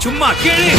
சும்மா கேளு.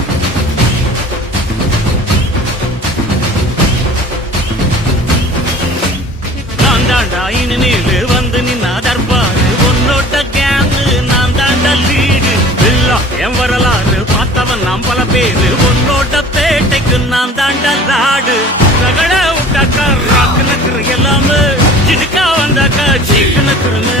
நான் தாண்டா இனிமேலு வந்து நின்னா தர்பாரு உன்னோட கேங்கு நான் தாண்டா லீடு எல்லாம் என் வரலாறு பார்த்தவன் நாம் பல பேரு உன்னோட பேட்டைக்கு நான் தாண்டா லாடு ரகட விட்டாக்கா ராக்குனக்குரு எல்லாமே சிடுக்கா வந்தாக்கா சீக்குனக்குருன்னு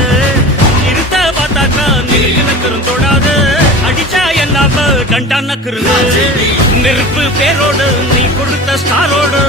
இருத்த பார்த்தாக்கா நீக்குனக்குரும் தொடாது அடிச்சா எல்லாம டண்டானக்குருன்னு நெருப்பு பேரோடு நீ கொடுத்த ஸ்டாரோடு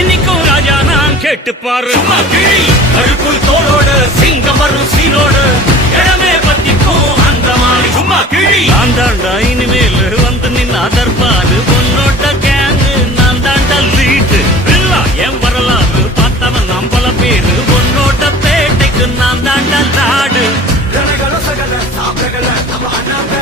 இன்னைக்கும் ராஜா நான் கேட்டு பாரு கருப்புள் தோளோடு சிங்கம் வரும் சீரோடு இடமே பத்திக்கும் அந்த மாதிரி சும்மா கிழி நான் தாண்டா இனிமேல் வந்து நின்னா தர்பாரு உன்னோட கேங்கு நான் தாண்டா லீட்டு இல்ல என் வரலாறு பார்த்தவன் நாம் பல பேரு உன்னோட பேட்டைக்கு நான் தாண்டா லாடு ரணகளோ சகல சாப்பிடல நம்ம அண்ணாங்க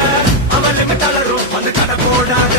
அவன் லிமிட்டாளரும் வந்து கடை போடாத